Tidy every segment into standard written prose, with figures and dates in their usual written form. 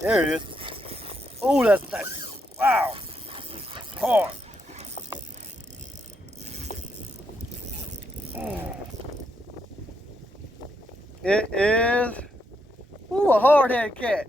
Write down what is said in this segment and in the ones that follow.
There it is. Oh, that's nice. Wow. Hard. It is a hard-headed cat.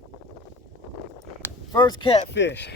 First catfish.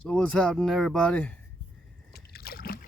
So what's happening, everybody?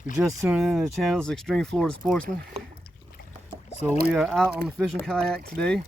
You're just tuning in to the channel's Extreme Florida Sportsman. So we are out on the fishing kayak today,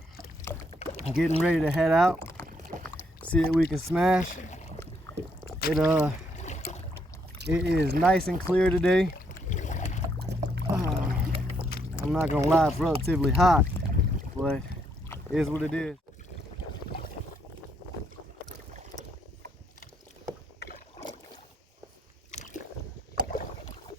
getting ready to head out, see what we can smash. It is nice and clear today. I'm not gonna lie, it's relatively hot, but it is what it is.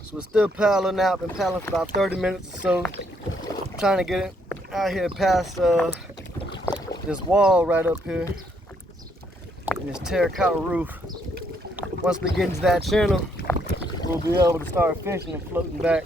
So we're still paddling out, been paddling for about 30 minutes or so, trying to get it out here past this wall right up here and this terracotta roof. Once we get into that channel, we'll be able to start fishing and floating back.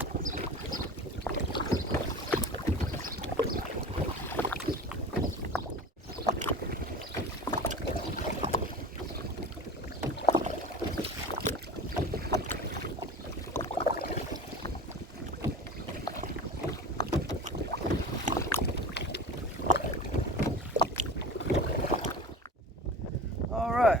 Alright,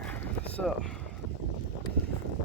so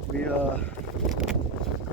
we got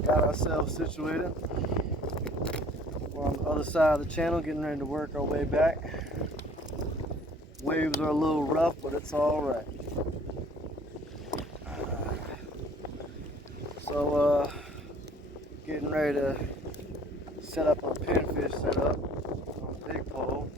ourselves situated. We're on the other side of the channel, getting ready to work our way back. Waves are a little rough, but it's alright. So getting ready to set up our pinfish setup on a big pole.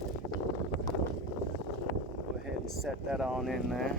Go ahead and set that on in there.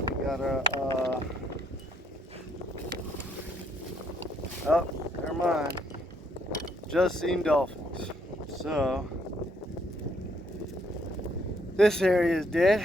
We got our oh, never mind. Just seen dolphins. So this area is dead.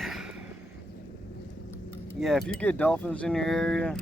Yeah, if you get dolphins in your area,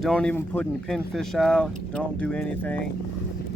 don't even put any pinfish out. Don't do anything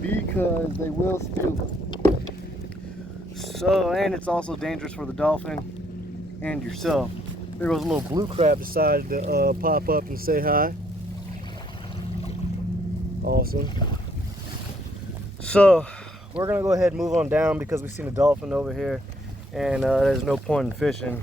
because they will steal them. So, and it's also dangerous for the dolphin and yourself. There was a little blue crab decided to pop up and say hi. Awesome. So we're gonna go ahead and move on down because we've seen a dolphin over here, and there's no point in fishing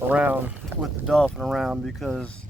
around with the dolphin around because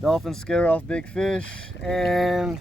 dolphins scare off big fish and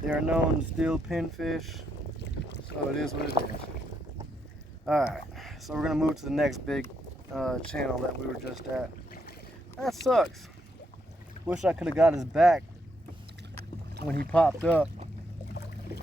they're known to steal pinfish. So it is what it is. Alright, so we're gonna move to the next big channel that we were just at. That sucks. Wish I could have got his back when he popped up,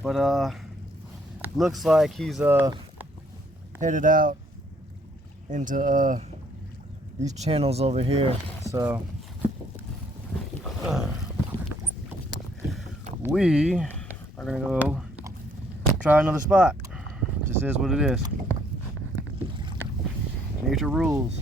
but looks like he's headed out into these channels over here. So we are gonna go try another spot. Just is what it is. Nature rules.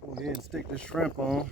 Go ahead and stick the shrimp on.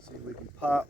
See if we can pop.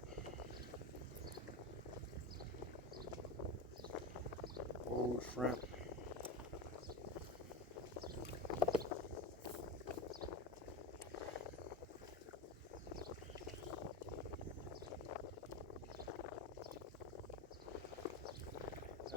Old shrimp.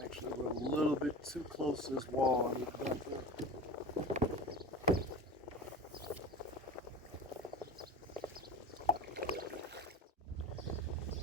Actually, we're a little bit too close to this wall.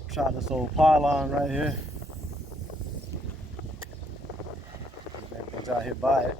Try this old pylon right here. That thing's dogs out here by it.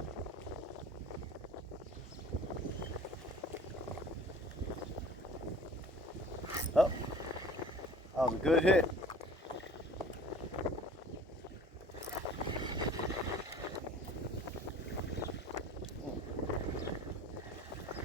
Oh, that was a good hit.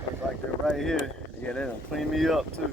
Looks like they're right here. Yeah, they're gonna clean me up too.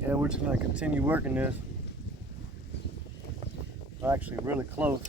Yeah, we're just gonna continue working this. We're actually really close.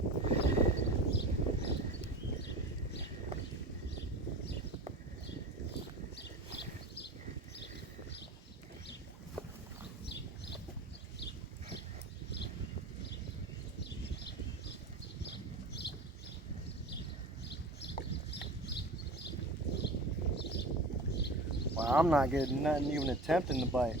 Well, I'm not getting nothing even attempting to bite.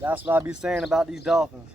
That's what I be saying about these dolphins.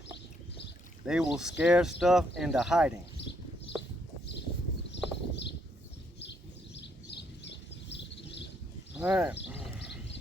They will scare stuff into hiding. Alright,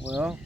well,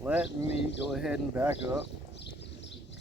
let me go ahead and back up.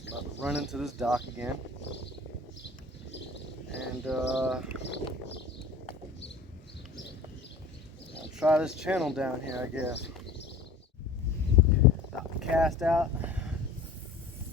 About to run into this dock again. And I'll try this channel down here, I guess. Got the cast out.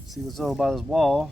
See what's over by this wall.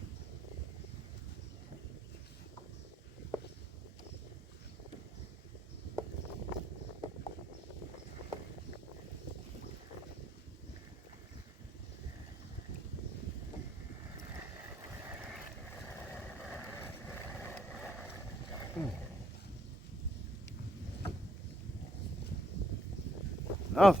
Enough.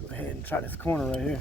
Go ahead and try this corner right here.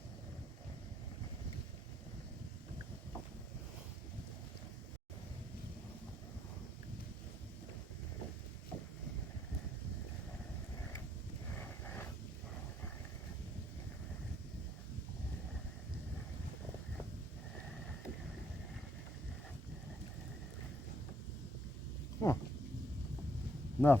Enough.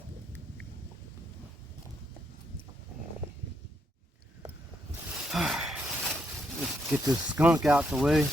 Let's get this skunk out the way and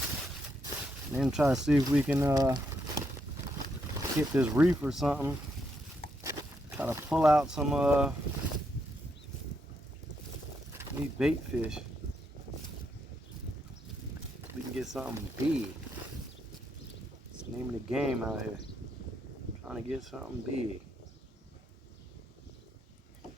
then try to see if we can hit this reef or something. Try to pull out some these bait fish. We can get something big. It's the name of the game out here. Trying to get something big.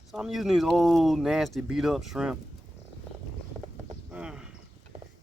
So I'm using these old nasty beat up shrimp.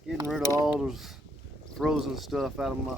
Getting rid of all those frozen stuff out of my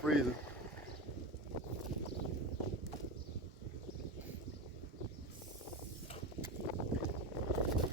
freezer.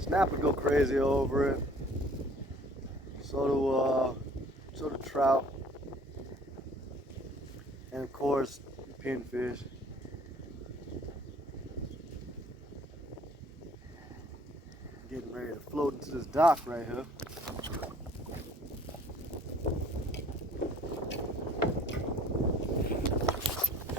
Snapper go crazy over it. So do trout, and of course pinfish. Getting ready to float into this dock right here.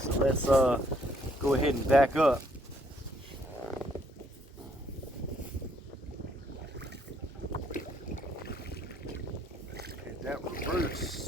So let's go ahead and back up. Hit that reverse.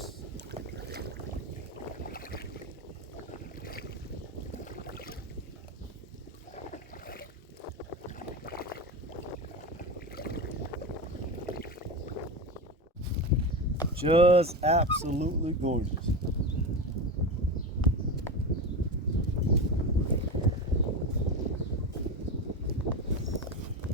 Just absolutely gorgeous.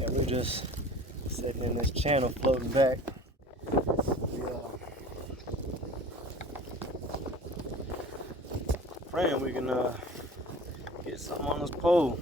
Yeah, we're just sitting in this channel floating back. Praying we can get something on this pole.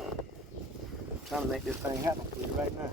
I'm trying to make this thing happen for you right now.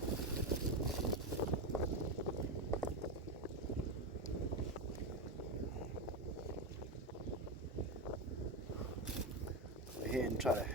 try to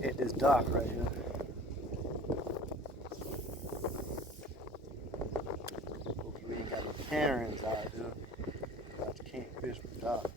hit this dock right here. Hopefully we ain't got no Karens out here. But you can't fish from the dock.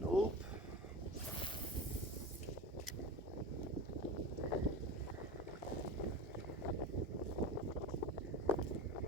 Nope.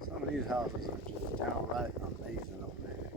Some of these houses are just downright amazing over there.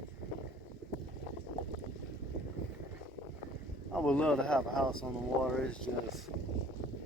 I would love to have a house on the water. It's just,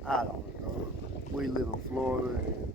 I don't know. We live in Florida and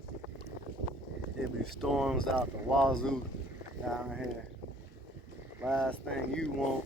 there be storms out the wazoo down here. Last thing you want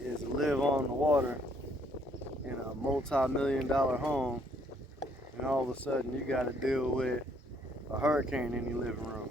is to live on the water in a multi-million-dollar home, and all of a sudden you got to deal with a hurricane in your living room.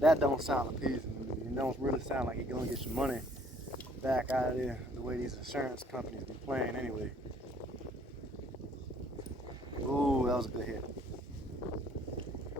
That don't sound appeasing to me. It don't really sound like you're gonna get your money back out of there the way these insurance companies be playing anyway. Ooh, that was a good hit.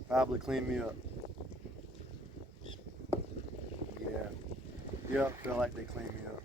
Probably clean me up. Yeah. Yep, feel like they cleaned me up.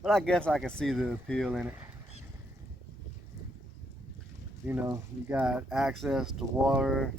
But I guess I can see the appeal in it. You know, you got access to water.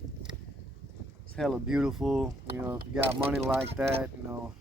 It's hella beautiful. You know, if you got money like that, you know,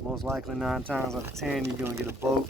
most likely 9 times out of 10 you're gonna get a boat.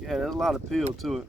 Yeah, there's a lot of appeal to it.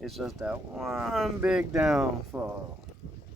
It's just that one big downfall,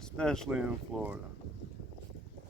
especially in Florida.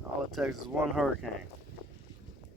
All it takes is one hurricane.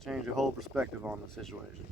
Change your whole perspective on the situation.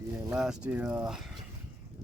Yeah, last year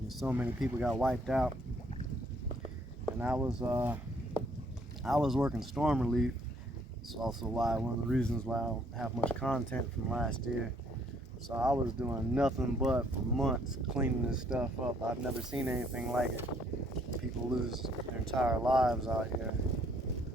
so many people got wiped out, and I was working storm relief. It's also one of the reasons why I don't have much content from last year. So I was doing nothing but for months cleaning this stuff up. I've never seen anything like it. People lose their entire lives out here.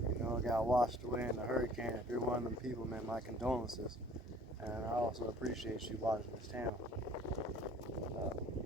You know, got washed away in a hurricane. If you're one of them people, man, my condolences. And I also appreciate you watching this channel.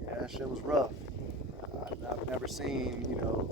Yeah, that shit was rough. I've never seen, you know,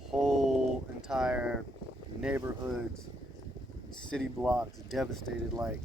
whole entire neighborhoods, city blocks devastated like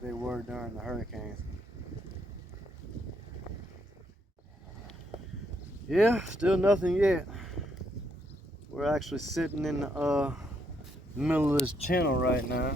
they were during the hurricanes. Yeah, still nothing yet. We're actually sitting in the middle of this channel right now.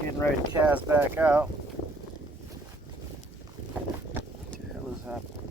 Getting ready to cast back out. What the hell is happening?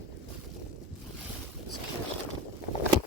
This camera.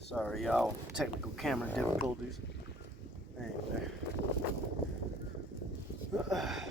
Sorry, y'all. Technical camera difficulties. Anyway.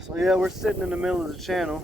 So yeah, we're sitting in the middle of the channel.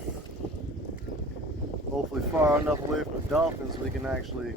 Hopefully far enough away from the dolphins we can actually,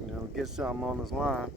you know, get something on this line.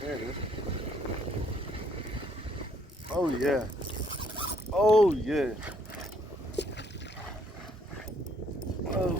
There it is. Oh yeah. Oh yeah. Oh,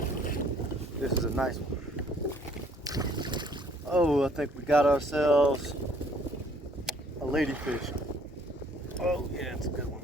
this is a nice one. Oh, I think we got ourselves a ladyfish. Oh yeah, it's a good one.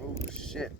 Oh shit.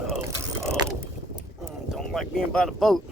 Oh, like being by the boat.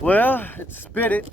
Well, it spit it.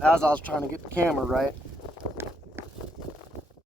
As I was trying to get the camera right.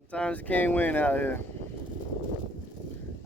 Sometimes you can't win out here.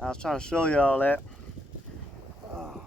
I was trying to show y'all that.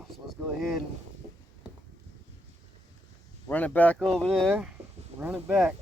So let's go ahead and run it back over there. Run it back.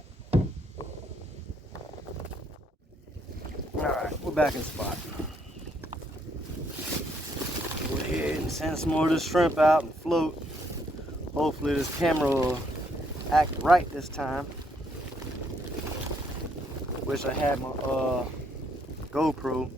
Alright, we're back in spot. Go ahead and send some more of this shrimp out and float. Hopefully this camera will act right this time. Wish I had my GoPro,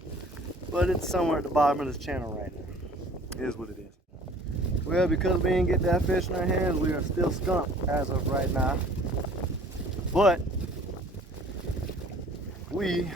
but it's somewhere at the bottom of this channel right now. It is what it is. Well, because we didn't get that fish in our hands, we are still stumped as of right now. But we are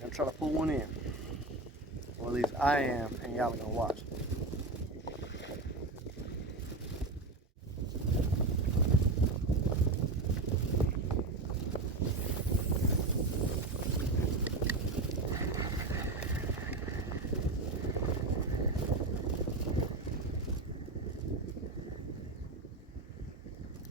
gonna try to pull one in. Or at least I am, and y'all are gonna watch.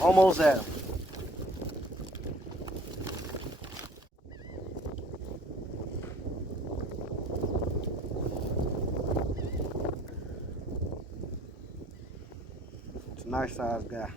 Almost at him. It's a nice sized guy.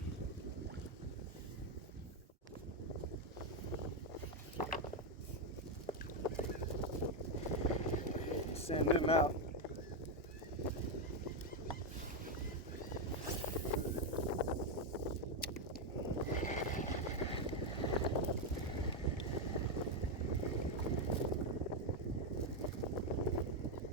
Send him out.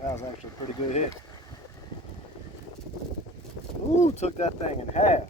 That was actually a pretty good hit. Ooh, took that thing in half.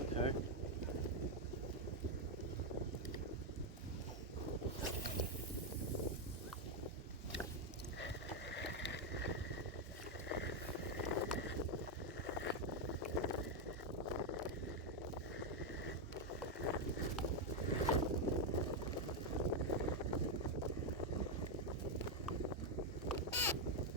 Okay.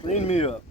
Clean me up.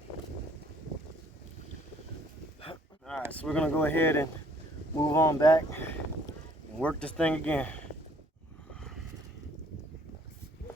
Alright, so we're gonna go ahead and move on back and work this thing again.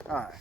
Alright.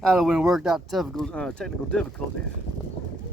Now that we worked out technical difficulties,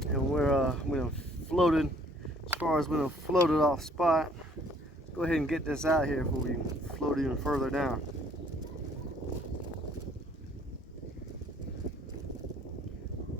and we done floated, as far as we done floated off spot, go ahead and get this out here before we float even further down.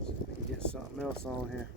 So we can get something else on here.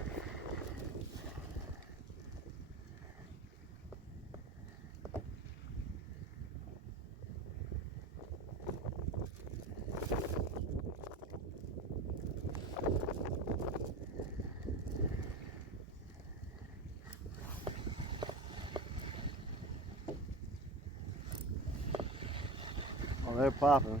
Oh, they're popping.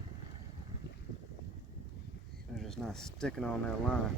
They're just not sticking on that line.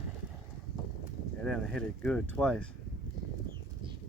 Yeah, they done hit it good twice.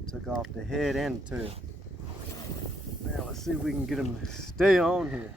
Took off the head and the tail. Now let's see if we can get them to stay on here.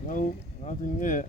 No, nothing yet.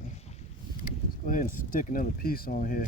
Let's go ahead and stick another piece on here.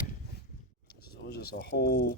So it's just a whole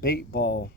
bait ball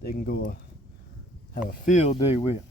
they can go have a field day with.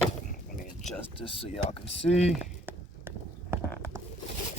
Let me adjust this so y'all can see.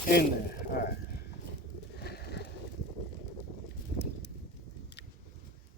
In there. All right.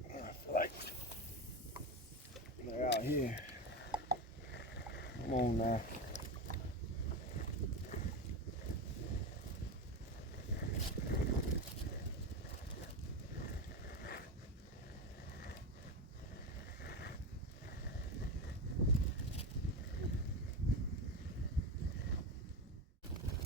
I feel like they're out here. Come on now.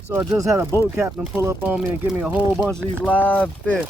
So I just had a boat captain pull up on me and give me a whole bunch of these live fish.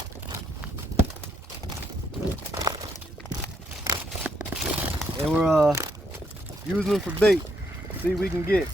And we're using them for bait. See what we can get.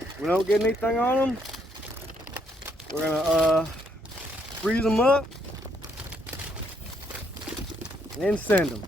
If we don't get anything on them, we're gonna freeze them up and then send them.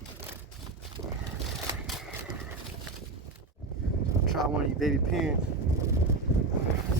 Try one of these baby pins.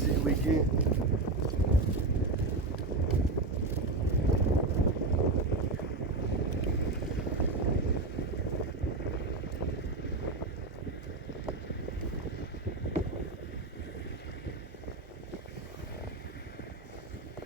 See what we get.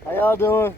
How y'all doing?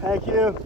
Thank you.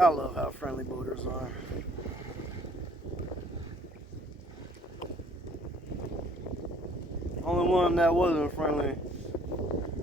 I love how friendly boaters are. Only one that wasn't friendly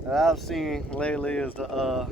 that I've seen lately is the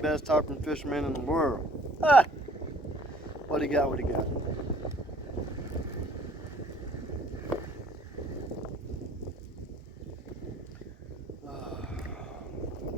best tarpon fisherman in the world. Ah! What he got? What he got?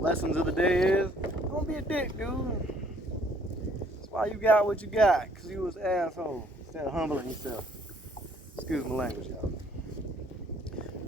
Lessons of the day is don't be a dick, dude. That's why you got what you got, because you was an asshole instead of humbling yourself. Excuse my language, y'all.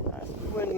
Alright, so we went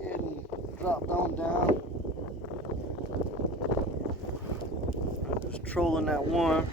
ahead and dropped on down. I'm just trolling that one.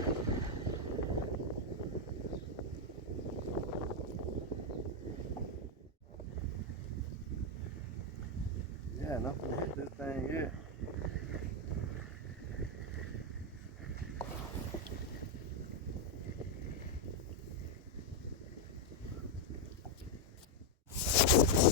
Yeah, nothing to hit this thing yet.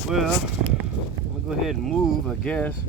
Well, I'm gonna go ahead and move, I guess.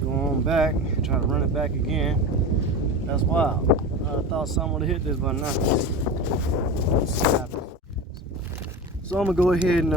Go on back, try to run it back again. That's wild. I thought someone would have hit this by now. So I'm gonna go ahead and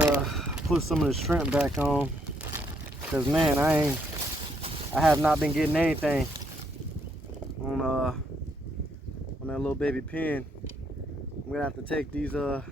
put some of the shrimp back on, cause man, I have not been getting anything on that little baby pin. I'm gonna have to take these little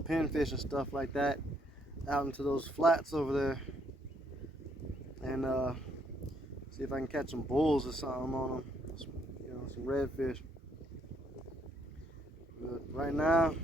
pinfish and stuff like that out into those flats over there, and see if I can catch some bulls or something on them. You know, some redfish. But right now,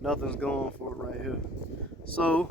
nothing's going for it right here. So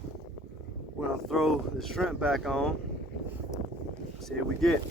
we're gonna throw the shrimp back on. See what we get.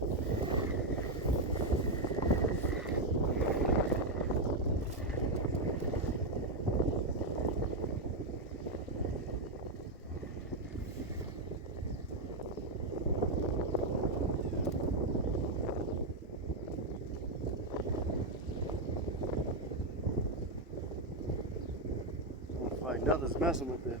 Like nothing's messing with it.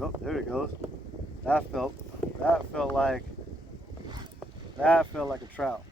Oh, there it goes. That felt like a trout.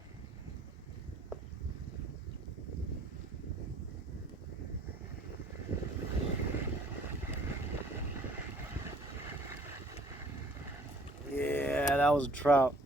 Yeah, that was a trout.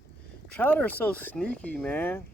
Trout are so sneaky, man.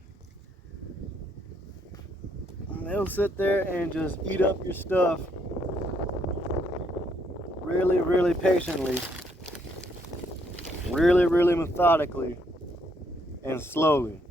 They'll sit there and just eat up your stuff really, really patiently, really, really methodically, and slowly.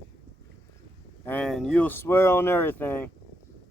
And you'll swear on everything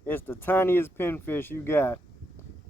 it's the tiniest pinfish you got.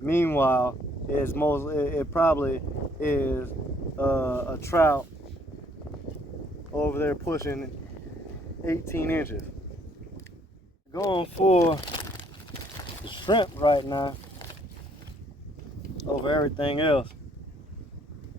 Meanwhile, it probably is a trout over there pushing 18 inches. Going for the shrimp right now over everything else.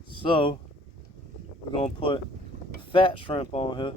So we're gonna put fat shrimp on here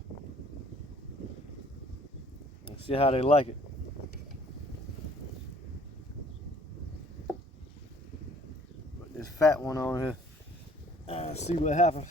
and see how they like it. Put this fat one on here and see what happens.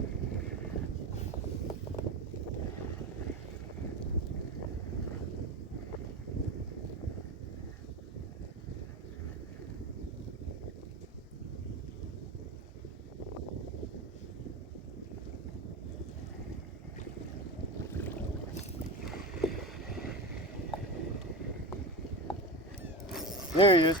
There he is.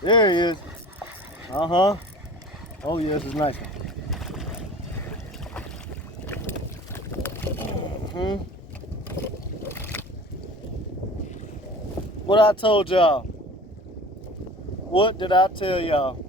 There he is. Uh-huh. Oh, yes, it's nice. What I told y'all. What did I tell y'all?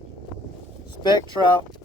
Speck trout.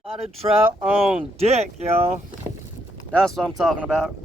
Spotted trout on deck, y'all. That's what I'm talking about.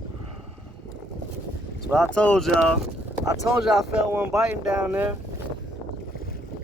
That's what I told y'all. I told y'all I felt one biting down there.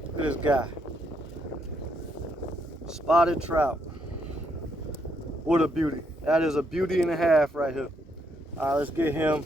Look at this guy. Spotted trout. What a beauty. That is a beauty and a half right here. All right, let's get him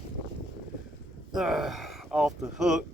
off the hook.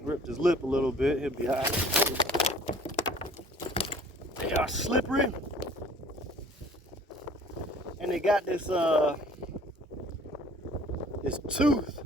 Ripped his lip a little bit. He'll be all right. They are slippery. And they got this this tooth.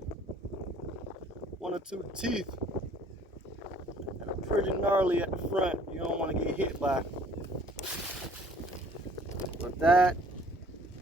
One or two teeth. And are pretty gnarly at the front. You don't want to get hit by. But that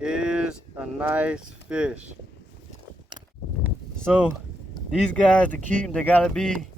is a nice fish. So these guys to keep, they gotta be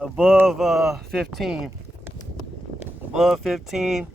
above 15. Above 15,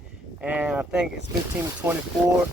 and I think it's 15 to 24.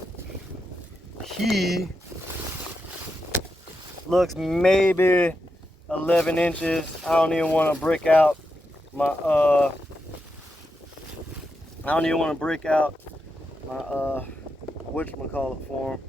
He looks maybe 11 inches. I don't even want to break out my whatchamacallit for him.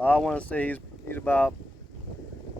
I want to say he's about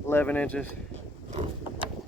11 inches.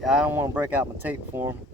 Yeah, I don't want to break out my tape for him.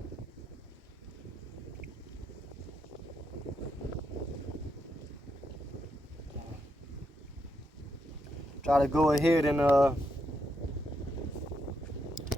Try to go ahead and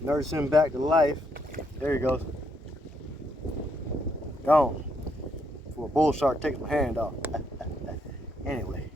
nurse him back to life. There he goes. Gone. Before a bull shark takes my hand off. Anyway,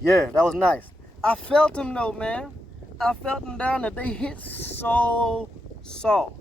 Yeah, that was nice. I felt them though, man. I felt them down there. They hit so soft.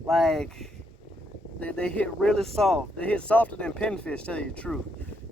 Like, they hit really soft. They hit softer than pinfish, tell you the truth.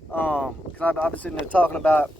Because I've been sitting there talking about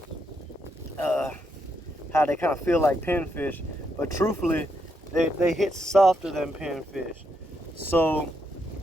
how they kind of feel like pinfish, but truthfully, they hit softer than pinfish. So,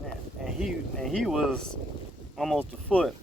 man, and he was almost a foot,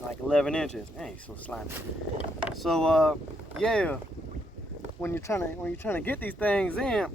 like 11 inches. Man, he's so slimy. So, yeah, when you're trying to get these things in,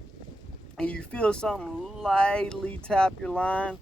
and you feel something lightly tap your line,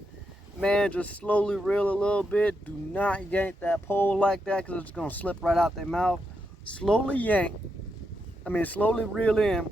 man, just slowly reel a little bit. Do not yank that pole like that because it's gonna slip right out their mouth. Slowly slowly reel in,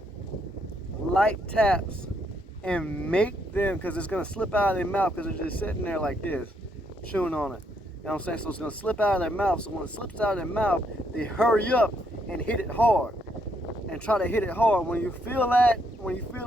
light taps, and make them, because it's gonna slip out of their mouth because they're just sitting there like this, chewing on it. You know what I'm saying? So it's gonna slip out of their mouth. So when it slips out of their mouth, they hurry up and hit it hard. And try to hit it hard. When you feel it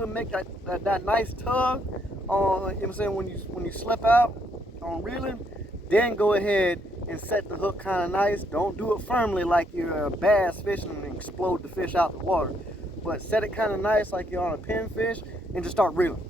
make that nice tug on, you know what I'm saying, when you slip out on reeling, then go ahead and set the hook kind of nice. Don't do it firmly like you're a bass fishing and explode the fish out the water. But set it kind of nice like you're on a pinfish and just start reeling.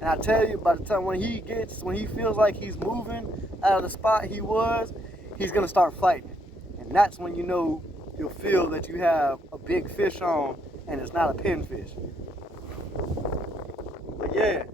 And I tell you, by the time when he feels like he's moving out of the spot he was, he's gonna start fighting. And that's when you know you'll feel that you have a big fish on and it's not a pinfish. But yeah,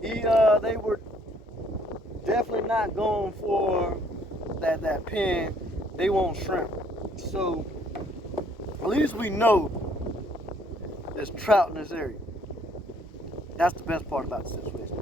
they were definitely not going for that pin. They want shrimp. So at least we know there's trout in this area. That's the best part about the situation.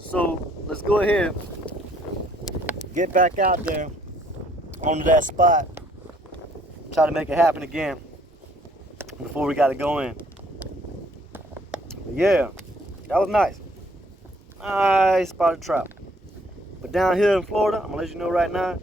So let's go ahead, get back out there onto that spot, try to make it happen again before we got to go in. But yeah, that was nice. Nice spotted trout. But down here in Florida, I'm gonna let you know right now,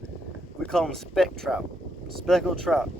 we call them speck trout, speckled trout.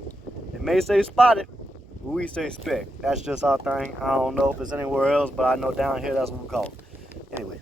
It may say spotted, but we say speck. That's just our thing. I don't know if it's anywhere else, but I know down here that's what we call it. Anyway,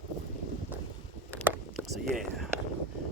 so yeah,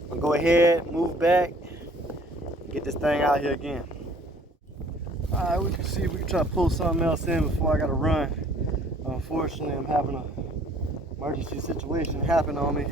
I'm gonna go ahead, move back, get this thing out here again. All right, we can see if we can try to pull something else in before I gotta run. Unfortunately, I'm having an emergency situation happen on me,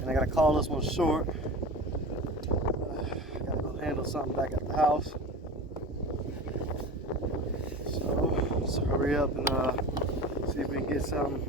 and I gotta call this one short. I gotta go handle something back at the house. So let's hurry up and see if we can get something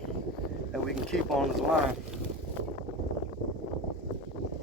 that we can keep on this line.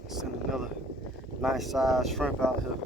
Send another nice size shrimp out here.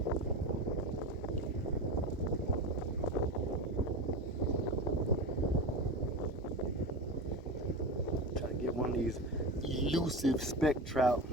Try to get one of these elusive speck trout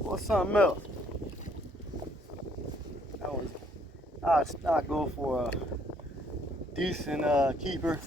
or something else. I'd go for a decent keeper,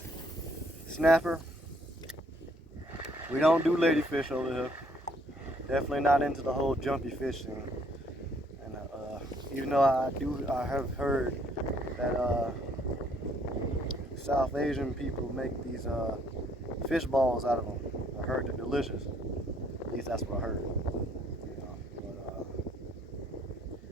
snapper. We don't do ladyfish over here. Definitely not into the whole jumpy fishing. And even though I have heard that South Asian people make these fish balls out of them. I heard they're delicious. At least that's what I heard.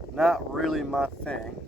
But not really my thing.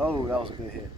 Oh, that was a good hit.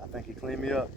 I think he cleaned me up.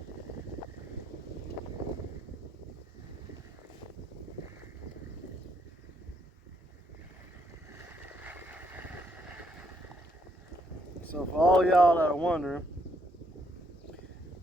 So for all y'all that are wondering,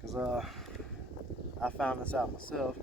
because I found this out myself,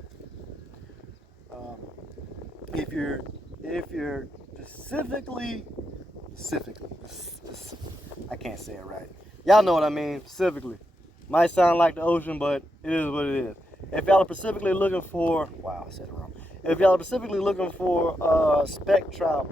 if you're specifically, I can't say it right. Y'all know what I mean, specifically. Might sound like the ocean, but it is what it is. If y'all are specifically looking for, wow, I said it wrong. If y'all are specifically looking for speck trout,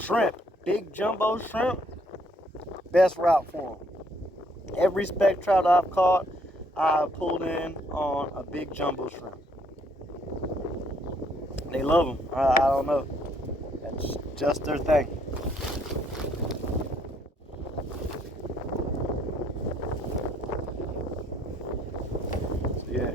shrimp, big jumbo shrimp, best route for them. Every speck trout I've caught, I pulled in on a big jumbo shrimp. They love them. I don't know. That's just their thing. So yeah,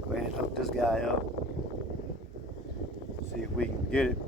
go ahead and hook this guy up. See if we can get it.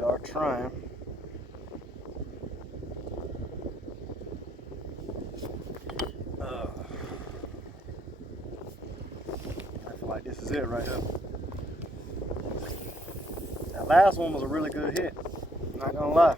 We are trying. I feel like this is it right here. That last one was a really good hit. Not gonna lie.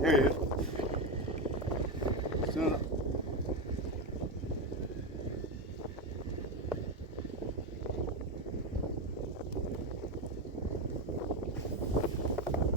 There he is. As soon as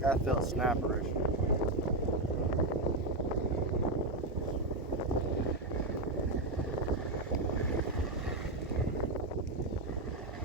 that felt snapperish.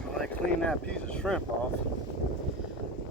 Well, I clean that piece of shrimp off.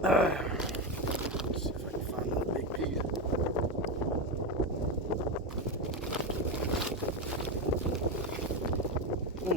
Let's see if I can find another big piece.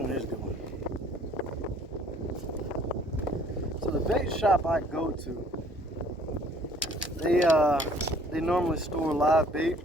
There's a good one. So the bait shop I go to, they normally store live bait.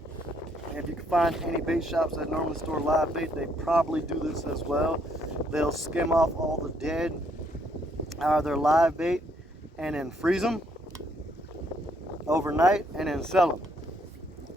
And if you can find any bait shops that normally store live bait, they probably do this as well. They'll skim off all the dead out of their live bait and then freeze them overnight and then sell them.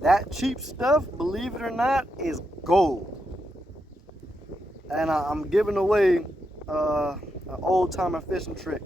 That cheap stuff, believe it or not, is gold. And I'm giving away an old-timer fishing trick,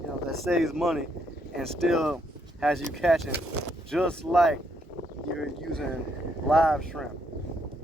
you know, that saves money and still has you catching just like you're using live shrimp.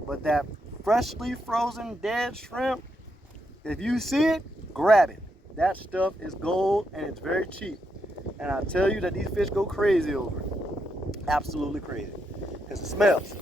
But that freshly frozen dead shrimp, if you see it, grab it. That stuff is gold and it's very cheap. And I tell you that these fish go crazy over it. Absolutely crazy. Because it smells.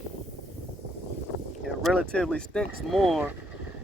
It relatively stinks more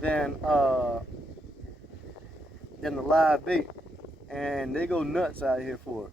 than the live bait. And they go nuts out here for it.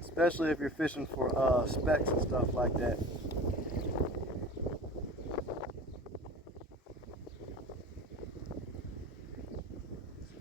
Especially if you're fishing for specks and stuff like that.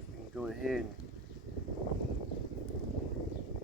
We can go ahead and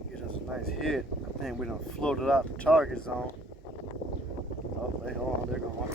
get us a nice hit. I think we done floated out the target zone. Oh, hey, hold on, they're going.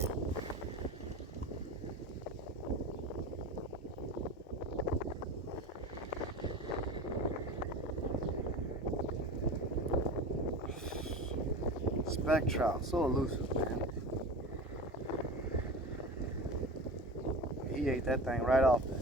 Speck trout, so elusive, man. He ate that thing right off there.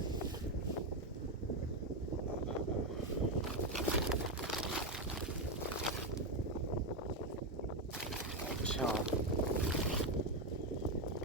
Chum.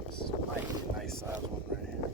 This might be a nice size one right here.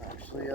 Actually,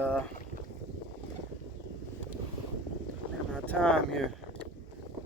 having our time here.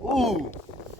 Ooh,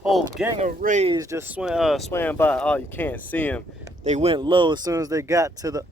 whole gang of rays just swam by. Oh, you can't see them. They went low as soon as they got to the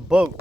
boat.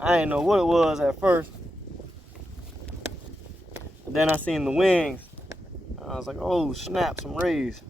I didn't know what it was at first. But then I seen the wings. I was like, oh snap, some rays.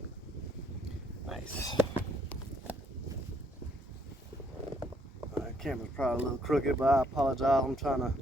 Nice. The camera's probably a little crooked, but I apologize. I'm trying to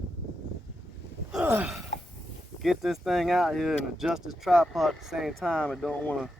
get this thing out here and adjust this tripod at the same time. It don't want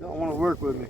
to work with me.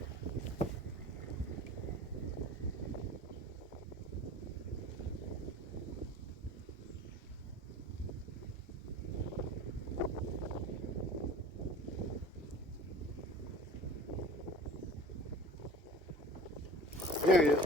There he is.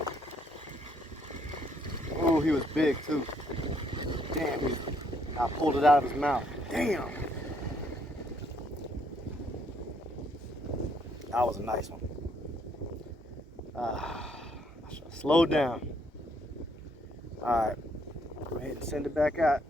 Oh, he was big too. Damn, I pulled it out of his mouth. Damn. That was a nice one. I should have slowed down. Alright, go ahead and send it back out.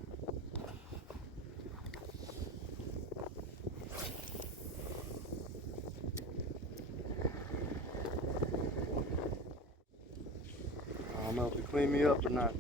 know if it cleaned me up or not.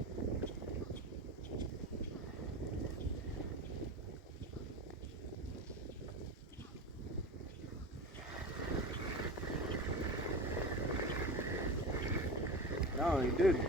No, he didn't.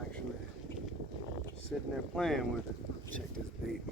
Actually, sitting there playing with it. Check this bait.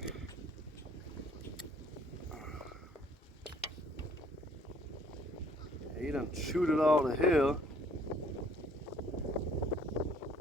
He done shoot it all to hell.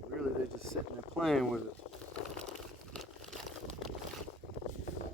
Really, they're just sitting there playing with it.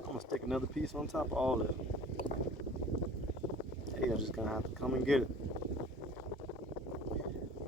I'm gonna stick another piece on top of all this. Hey, I'm just gonna have to come and get it.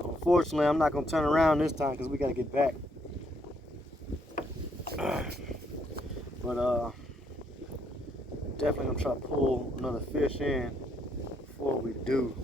Unfortunately, I'm not gonna turn around this time because we gotta get back. But definitely gonna try to pull another fish in before we do.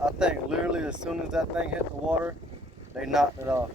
I think literally as soon as that thing hit the water, they knocked it off.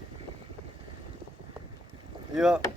Yep,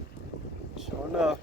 sure enough.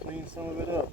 Clean some of it up.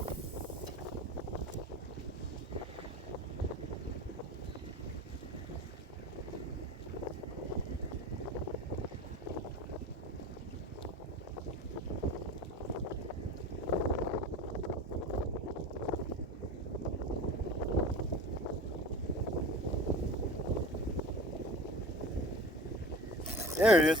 There it is.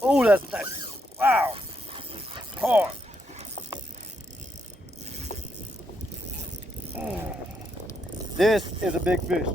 Oh, that's nice. Wow. Hard. This is a big fish.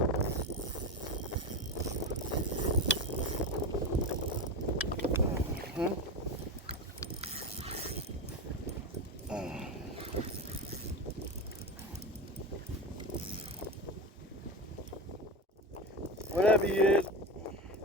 Whatever he is,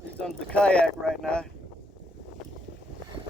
he's under the kayak right now.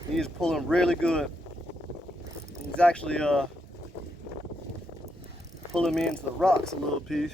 He's pulling really good. He's actually pulling me into the rocks a little piece.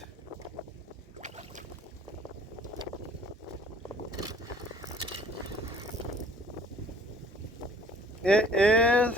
It is,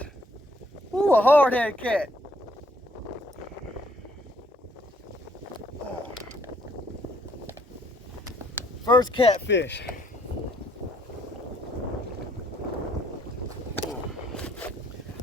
ooh, a hard-headed cat. First catfish.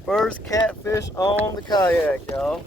First catfish on the kayak, y'all.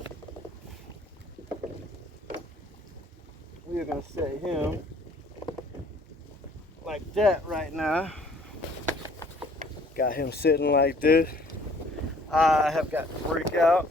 We are gonna set him like that right now. Got him sitting like this. I have got to break out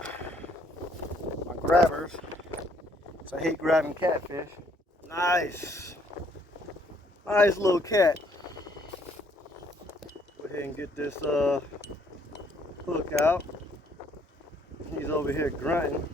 my grabbers. So I hate grabbing catfish. Nice. Nice little cat. Go ahead and get this hook out. He's over here grunting.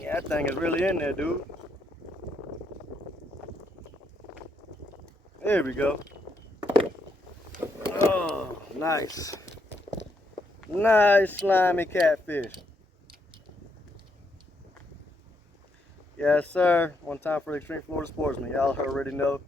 Yeah, that thing is really in there, dude. There we go. Oh, nice. Nice slimy catfish. Yes, sir. One time for the Extreme Florida Sportsman. Y'all already know.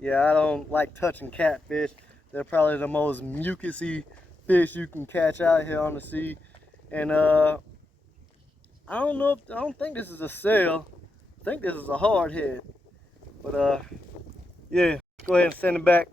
Yeah, I don't like touching catfish. They're probably the most mucusy fish you can catch out here on the sea. And I don't think this is a sail. I think this is a hardhead. But yeah, go ahead and send it back.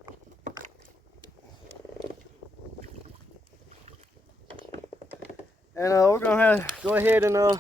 And we're gonna go ahead and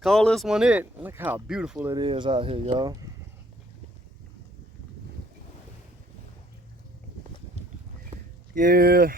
call this one it. Look how beautiful it is out here, y'all. Yeah,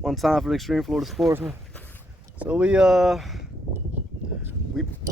one time for the Extreme Florida Sportsman. So we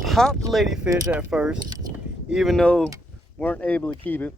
popped the ladyfish at first, even though weren't able to keep it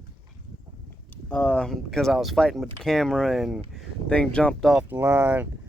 because I was fighting with the camera and thing jumped off the line.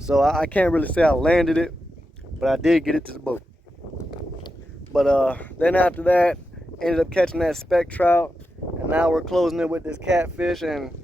So I can't really say I landed it, but I did get it to the boat. But then after that, ended up catching that speck trout, and now we're closing it with this catfish. And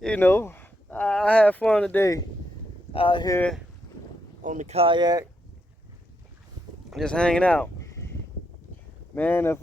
you know, I had fun today out here on the kayak, just hanging out. Man, if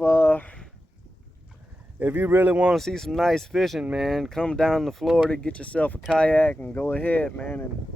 you really want to see some nice fishing, man, come down to Florida, get yourself a kayak, and go ahead, man,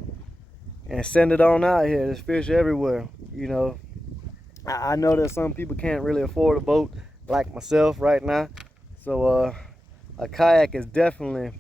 and send it on out here. There's fish everywhere, you know. I know that some people can't really afford a boat like myself right now, so a kayak is definitely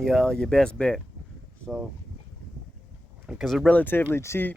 your best bet. So, because they're relatively cheap,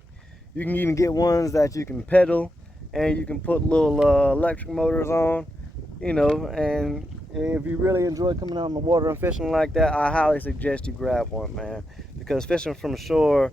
you can even get ones that you can pedal, and you can put little electric motors on, you know. And if you really enjoy coming out in the water and fishing like that, I highly suggest you grab one, man, because fishing from shore,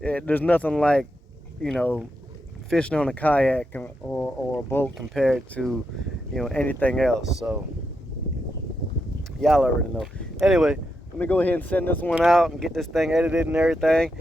there's nothing like, you know, fishing on a kayak or a boat compared to, you know, anything else. So y'all already know. Anyway, let me go ahead and send this one out and get this thing edited and everything.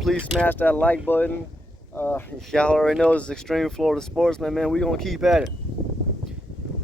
Please smash that like button. Y'all already know this is Extreme Florida Sportsman, man. We gonna keep at it.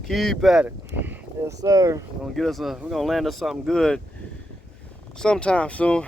Keep at it. Yes, sir. We're gonna land us something good sometime soon.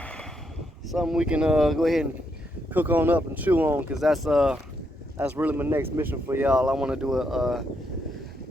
Something we can go ahead and cook on up and chew on, because that's really my next mission for y'all. I want to do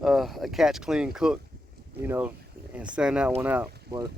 a catch, clean, cook, you know, and send that one out. But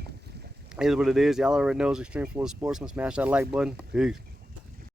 it is what it is. Y'all already know it's Extreme Florida Sportsman. Smash that like button. Peace.